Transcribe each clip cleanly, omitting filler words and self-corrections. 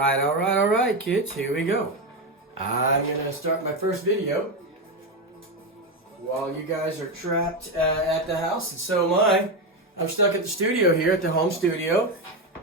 All right, kids, here we go. I'm gonna start my first video while you guys are trapped at the house, and so am I. I'm stuck at the studio here, at the home studio,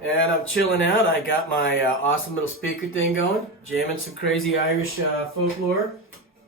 and I'm chilling out. I got my awesome little speaker thing going, jamming some crazy Irish folklore,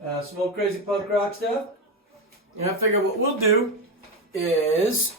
some old crazy punk rock stuff. And I figure what we'll do is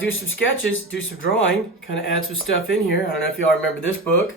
do some sketches, do some drawing, kind of add some stuff in here. I don't know if y'all remember this book,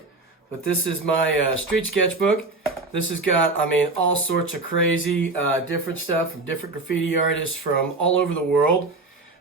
but this is my street sketch book. This has got, all sorts of crazy different stuff from different graffiti artists from all over the world.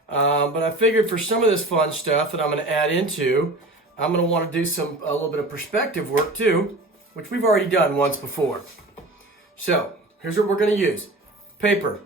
But I figured for some of this fun stuff that I'm going to add into, I'm going to want to do a little bit of perspective work too, which we've already done once before. So here's what we're going to use. Paper.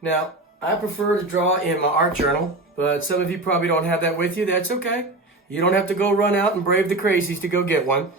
Now, I prefer to draw in my art journal, but some of you probably don't have that with you. That's okay. You don't have to go run out and brave the crazies to go get one.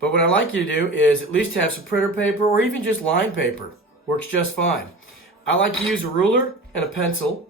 But what I'd like you to do is at least have some printer paper or even just line paper. Works just fine. I like to use a ruler and a pencil,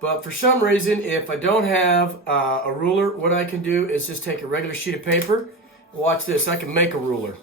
but for some reason, if I don't have a ruler, what I can do is just take a regular sheet of paper. Watch this, I can make a ruler.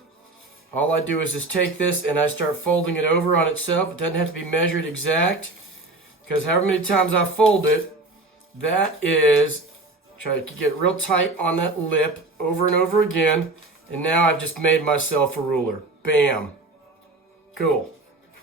All I do is just take this and I start folding it over on itself. It doesn't have to be measured exact, because however many times I fold it, that is, try to get real tight on that lip over and over again. And now I've just made myself a ruler. Bam. Cool.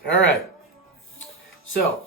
All right. So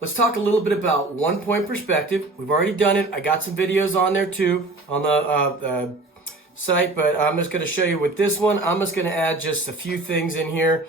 let's talk a little bit about one-point perspective. We've already done it. I got some videos on there too on the site, but I'm just going to show you with this one. I'm just going to add just a few things in here.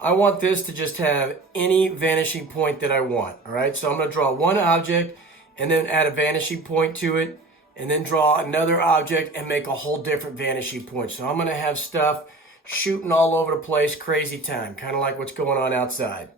I want this to just have any vanishing point that I want. All right. So I'm going to draw one object and then add a vanishing point to it, and then draw another object and make a whole different vanishing point. So I'm going to have stuff shooting all over the place, crazy time, kind of like what's going on outside.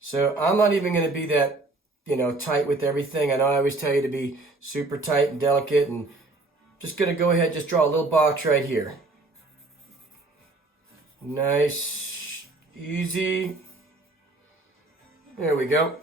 So I'm not even going to be that, tight with everything. I know I always tell you to be super tight and delicate, and just going to go ahead and just draw a little box right here. Nice, easy. There we go.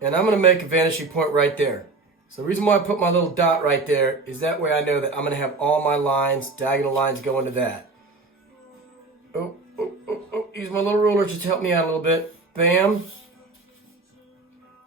And I'm going to make a vanishing point right there. So the reason why I put my little dot right there is that way I know that I'm going to have all my lines, diagonal lines going to that. Oh, use my little ruler just to help me out a little bit. Bam.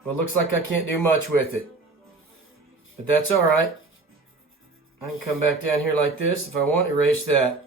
Well, it looks like I can't do much with it, but that's all right. I can come back down here like this if I want, erase that.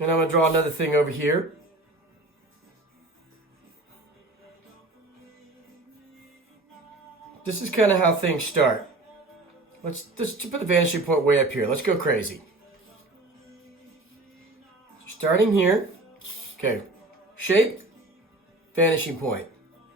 And I'm going to draw another thing over here. This is kind of how things start. Let's put the vanishing point way up here. Let's go crazy. Starting here. Okay. Shape, vanishing point.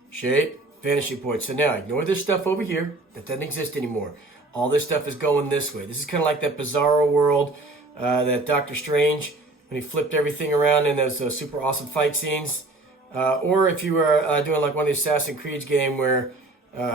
Shape, vanishing point. So now ignore this stuff over here. That doesn't exist anymore. All this stuff is going this way. This is kind of like that Bizarro world that Doctor Strange, when he flipped everything around in those super awesome fight scenes. Or if you were doing like one of the Assassin's Creed game where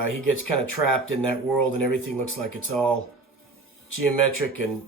he gets kind of trapped in that world and everything looks like it's all geometric and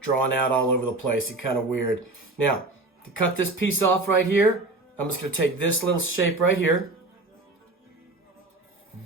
drawn out all over the place. It's kind of weird. Now, to cut this piece off right here, I'm just going to take this little shape right here.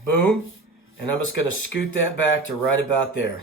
Boom. And I'm just going to scoot that back to right about there.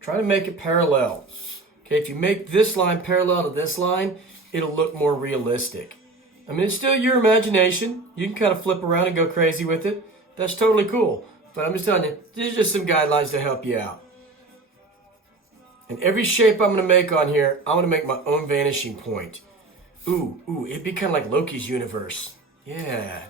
Try to make it parallel. Okay, if you make this line parallel to this line, it'll look more realistic. It's still your imagination. You can kind of flip around and go crazy with it. That's totally cool. But I'm just telling you, these are just some guidelines to help you out. And every shape I'm going to make on here, I'm going to make my own vanishing point. Ooh, it'd be kind of like Loki's universe. Yeah.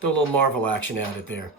Throw a little Marvel action at it there.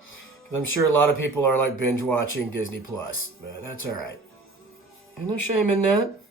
Because I'm sure a lot of people are like binge watching Disney Plus. But that's all right. Ain't no shame in that.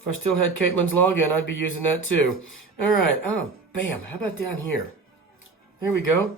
If I still had Caitlin's login, I'd be using that too. All right. Oh, bam. How about down here? There we go.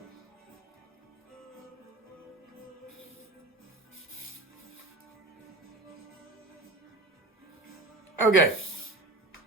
Okay.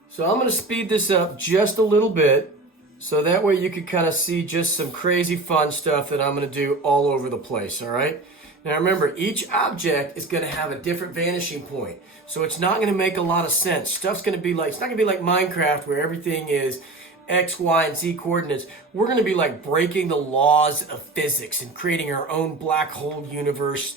So I'm going to speed this up just a little bit, so that way you can kind of see just some crazy fun stuff that I'm going to do all over the place, all right? Now remember, each object is going to have a different vanishing point. So it's not going to make a lot of sense. Stuff's going to be like, it's not going to be like Minecraft where everything is X, Y, and Z coordinates. We're going to be like breaking the laws of physics and creating our own black hole universe,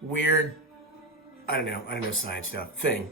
weird I don't know science stuff, thing.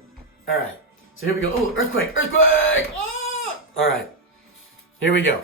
All right, so here we go. Oh, earthquake, earthquake! Ah! All right, here we go.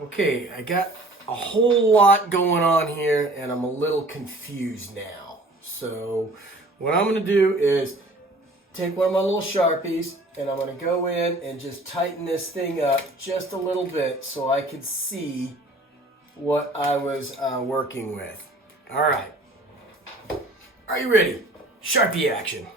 Okay, I got a whole lot going on here and I'm a little confused now. So what I'm going to do is take one of my little Sharpies and I'm going to go in and just tighten this thing up just a little bit so I can see what I was working with. All right. Are you ready? Sharpie action.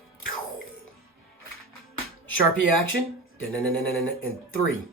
Sharpie action. In 3,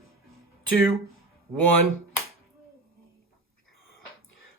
2, 1.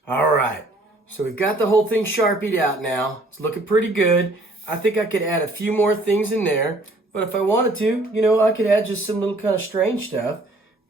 All right, so we've got the whole thing Sharpied out now. It's looking pretty good. I think I could add a few more things in there, but if I wanted to, I could add just some little kind of strange stuff.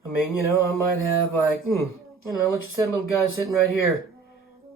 I mean, I might have like, let's just have a little guy sitting right here.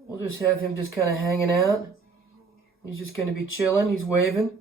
We'll just have him just kind of hanging out. He's just going to be chilling. He's waving.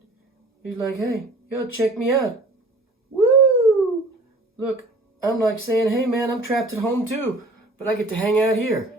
He's like, hey, yo, check me out. Woo! Look, I'm like saying, hey, man, I'm trapped at home too, but I get to hang out here.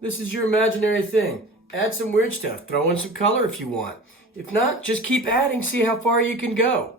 This is your imaginary thing. Add some weird stuff. Throw in some color if you want. If not, just keep adding, see how far you can go.